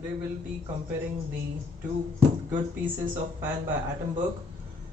Today we'll be comparing the two good pieces of fan by Attenberg.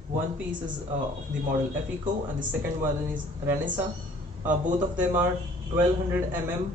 One piece is of the model Efico and the second one is Renesas. Both of them are 1200 mm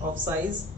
of size,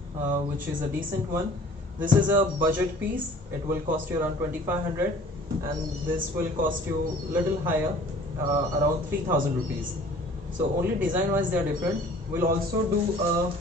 which is a decent one. This is a budget piece. It will cost you around 2500, and this will cost you little higher, around 3000 rupees. So only design wise they are different. We'll also do a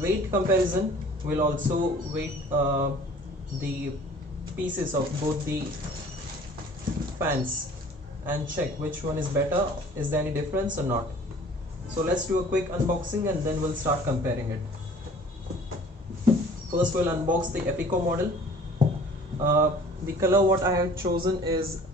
weight comparison. We'll also weight the pieces of both the fans and check which one is better, is there any difference or not. So let's do a quick unboxing and then we'll start comparing it. First we'll unbox the Efico model. The color what I have chosen is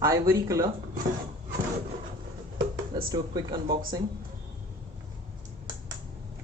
ivory color. Let's do a quick unboxing.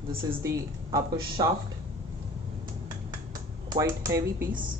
This is the upper shaft, quite heavy piece.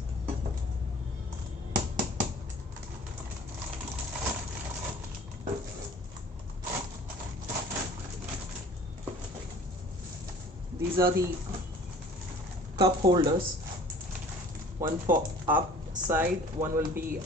These are the cup holders, one for up side, one will be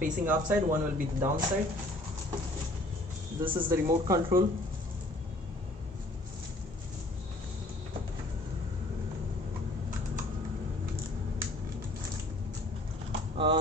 facing upside, one will be the downside. This is the remote control.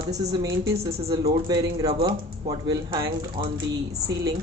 This is the main piece. This is a load bearing rubber what will hang on the ceiling.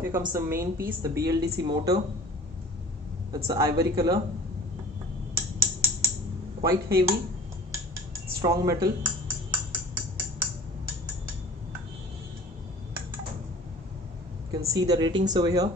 Here comes the main piece, the BLDC motor. It's an ivory color, quite heavy, strong metal. You can see the ratings over here.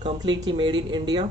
Completely made in India.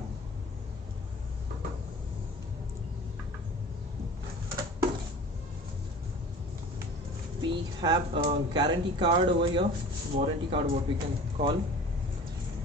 We have a guarantee card over here, warranty card what we can call,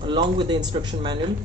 along with the instruction manual.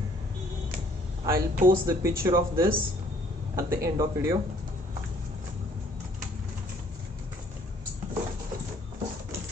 I'll post the picture of this at the end of video.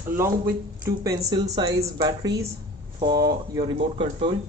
Along with two pencil size batteries for your remote control.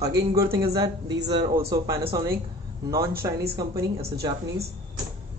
Again, good thing is that these are also Panasonic, non-Chinese company, it's a Japanese,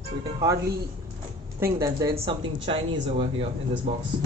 so you can hardly think that there is something Chinese over here in this box.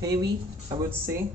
Heavy, I would say,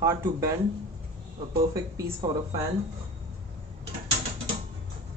hard to bend, a perfect piece for a fan.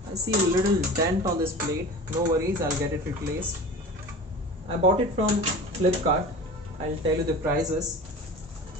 I see a little dent on this plate, no worries, I'll get it replaced. I bought it from Flipkart. I'll tell you the prices.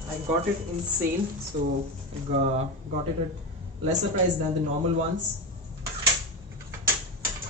I got it in sale, so got it at lesser price than the normal ones.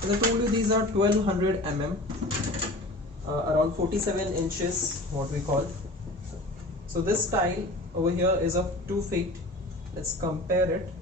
As I told you, these are 1200 mm, around 47 inches what we call. So this tile over here is of 2 feet. Let's compare it.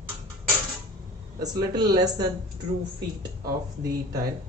That's a little less than 2 feet of the tile,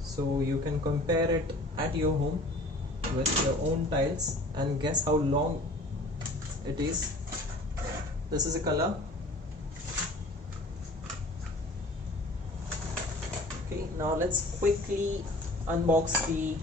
so you can compare it at your home with your own tiles and guess how long it is. This is a color. Okay, now let's quickly unbox the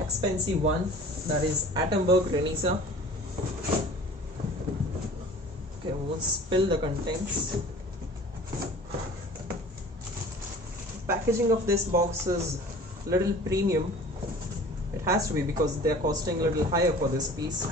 expensive one, that is Attenberg Renesas. Okay, we won't spill the contents. Packaging of this box is little premium. It has to be because they are costing a little higher for this piece.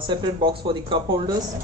Separate box for the cup holders.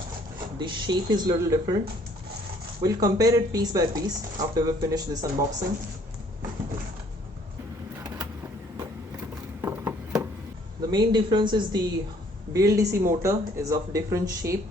The shape is a little different. We'll compare it piece by piece after we finish this unboxing. The main difference is the BLDC motor is of different shape.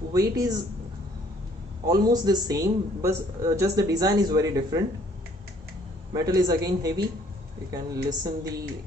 Weight is almost the same, but just the design is very different. Metal is again heavy. You can listen the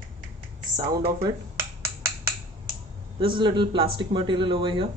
sound of it. This is a little plastic material over here,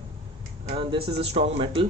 and this is a strong metal.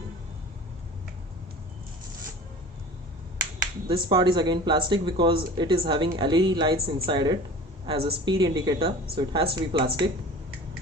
this part is again plastic because it is having LED lights inside it as a speed indicator, so it has to be plastic.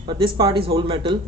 But this part is whole metal,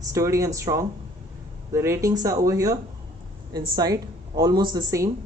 sturdy and strong. The ratings are over here inside, almost the same.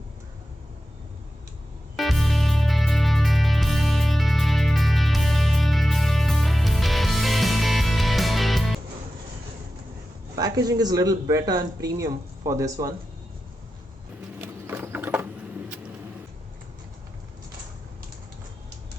Packaging is a little better and premium for this one.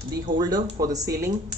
The holder for the sealing,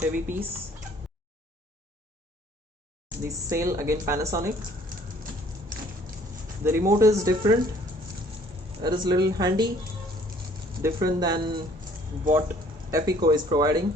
heavy piece. The sail again Panasonic. The remote is different. It is a little handy, different than what Efico is providing.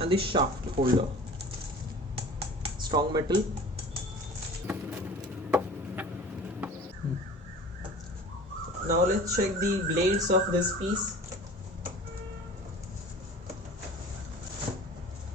And the shaft holder, strong metal. Now let's check the blades of this piece.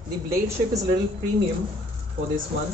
The blade shape is a little premium for this one.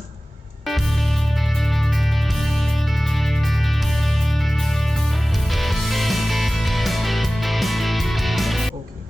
Okay.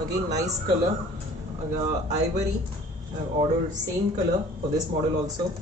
Again, nice color, ivory. I have ordered same color for this model also.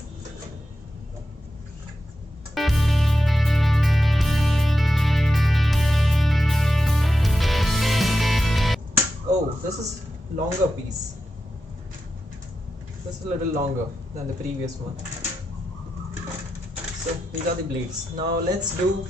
Oh, this is longer piece. This is a little longer than the previous one. So these are the blades. Now let's do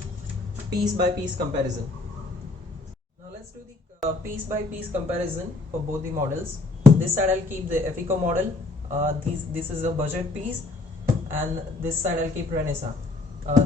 piece by piece comparison. Now let's do the piece by piece comparison for both the models. This side I'll keep the Efico model. This is a budget piece, and this side I'll keep Renesas.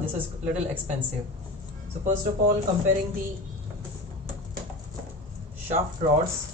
This is little expensive. So first of all, comparing the shaft rods.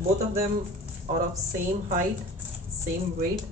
Both of them are of same height, same weight.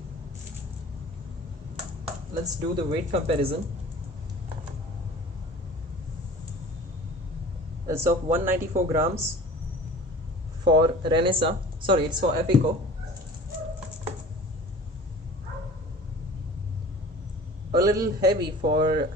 Let's do the weight comparison. It's of 194 grams for Renesas. Sorry, it's for Efico. A little heavy for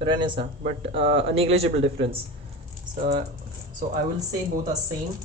Renesas, but a negligible difference. So I will say both are same.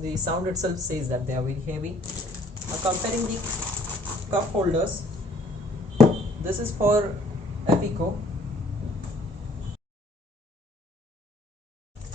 The sound itself says that they are very heavy. Now comparing the cup holders, this is for Efico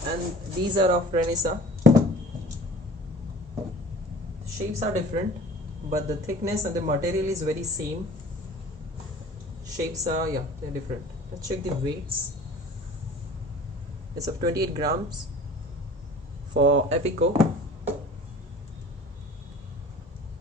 and these are of Renesas. Shapes are different, but the thickness and the material is very same. Shapes are, yeah, they're different. Let's check the weights. It's of 28 grams for Efico.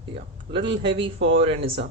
Yeah, little heavy for Renesas.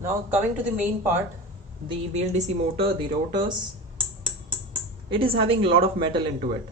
Now coming to the main part, the BLDC motor, the rotors. It is having a lot of metal into it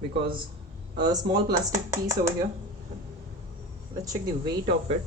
because a small plastic piece over here. Let's check the weight of it.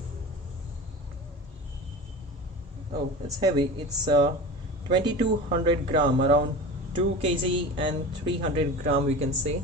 Oh, it's heavy. It's 2200 gram, around 2 kg and 300 gram we can say.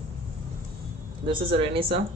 This is a Renesas.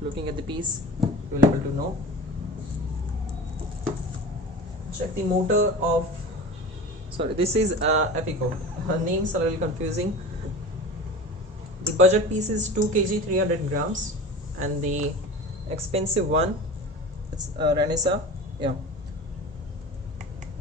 Looking at the piece, you will be able to know. Check the motor of, sorry, this is Efico. Her names are a little confusing. The budget piece is 2 kg 300 grams and the expensive one, it's Renesas. Yeah,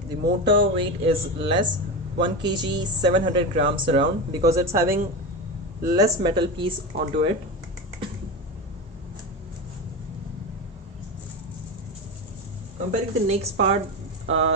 the motor weight is less, 1 kg 700 grams around, because it's having less metal piece onto it. Comparing the next part,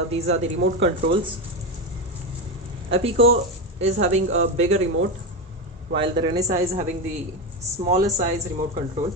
these are the remote controls. Efico is having a bigger remote while the Renesas is having the smaller size remote control.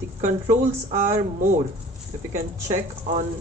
The controls are more, if you can check on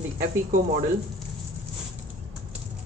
the Efico model,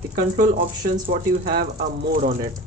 the control options what you have are more on it.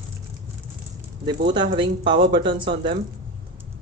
They both are having power buttons on them.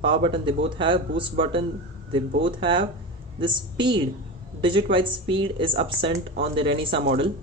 Power button they both have, boost button they both have. The speed digit wide speed is absent on the Renesas model.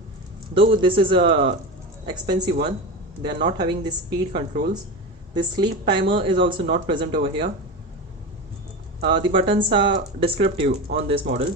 Though this is a expensive one, they are not having the speed controls. The sleep timer is also not present over here. The buttons are descriptive on this model.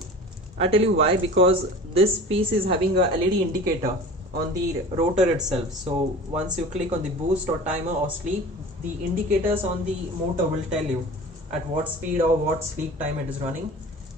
I tell you why, because this piece is having a LED indicator on the rotor itself. So once you click on the boost or timer or sleep, the indicators on the motor will tell you at what speed or what sleep time it is running.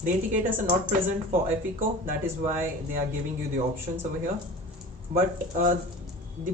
The indicators are not present for FECO, that is why they are giving you the options over here. But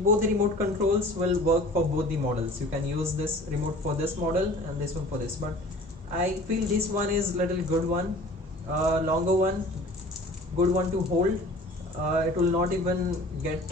both the remote controls will work for both the models. You can use this remote for this model and this one for this, but I feel this one is little good one, longer one, good one to hold. It will not even get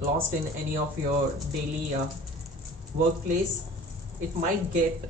lost in any of your daily workplace. It might get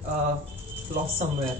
lost somewhere.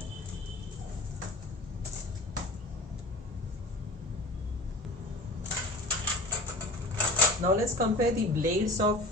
Now let's compare the blades of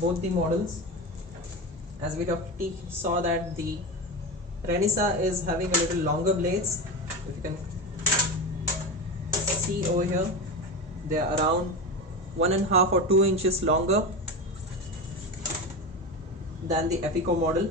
both the models. As we already saw that the Renesas is having a little longer blades. If you can see over here, they are around 1.5 or 2 inches longer than the FECO model.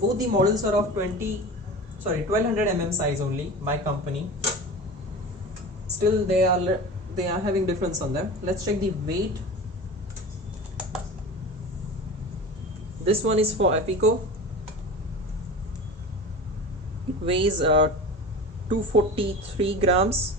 Both the models are of 1200 mm size only by company. Still they are having difference on them. Let's check the weight. This one is for FECO. It weighs 243 grams,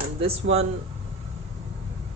and this one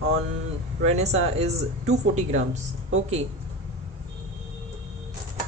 on Renesas is 240 grams. Okay,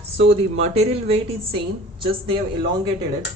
so the material weight is same, just they have elongated it.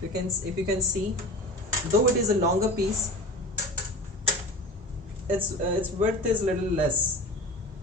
If you can see, though it is a longer piece, its width is little less,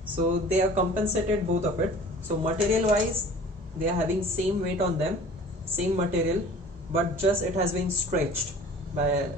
so they are compensated both of it. So material wise they are having same weight on them, same material, but just it has been stretched. By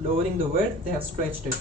lowering the width, they have stretched it.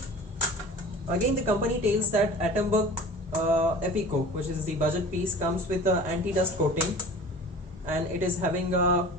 Again, the company tells that Atomberg FECO, which is the budget piece, comes with a anti-dust coating, and it is having a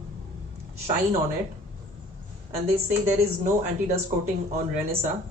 shine on it. And they say there is no anti-dust coating on Renesas,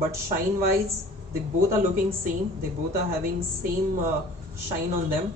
but shine wise they both are looking same. They both are having same shine on them.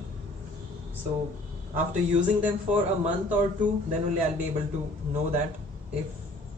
So after using them for a month or two, then only I'll be able to know that if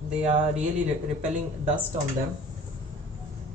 they are really repelling dust on them.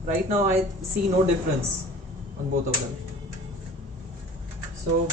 Right now I see no difference on both of them. So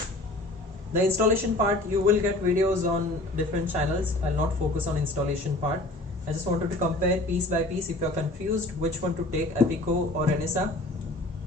the installation part, you will get videos on different channels. I'll not focus on installation part. I just wanted to compare piece by piece. If you're confused which one to take, FECO or Renesas,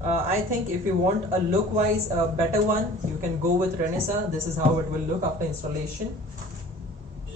I think if you want a look wise better one, you can go with Renesas. This is how it will look after installation.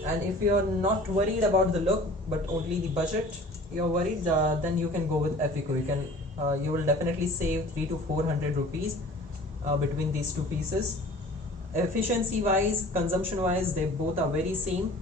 And if you're not worried about the look but only the budget, you're worried, then you can go with FECO. You will definitely save 300 to 400 rupees between these two pieces. Efficiency wise, consumption wise, they both are very same.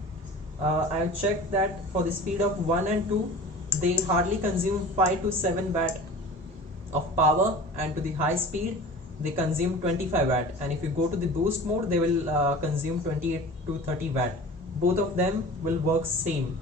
I've checked that for the speed of 1 and 2, they hardly consume 5 to 7 watt of power, and to the high speed they consume 25 watt, and if you go to the boost mode, they will consume 28 to 30 watt. Both of them will work same.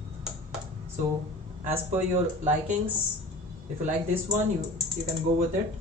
So as per your likings, if you like this one, you can go with it.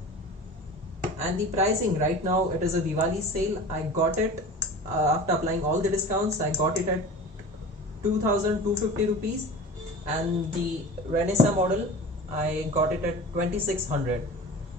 And the pricing, right now it is a Diwali sale. I got it after applying all the discounts. I got it at 2,250 rupees, and the Renesas model I got it at 2,600,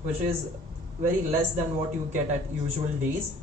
which is very less than what you get at usual days.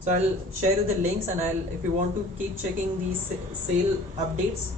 So I'll share you the links, and if you want to keep checking these sale updates,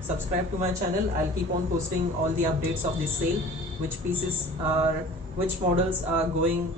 subscribe to my channel. I'll keep on posting all the updates of this sale, which models are going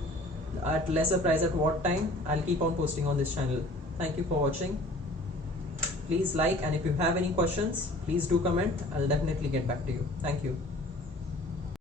at lesser price at what time. I'll keep on posting on this channel. Thank you for watching. Please like, and if you have any questions, please do comment. I'll definitely get back to you. Thank you.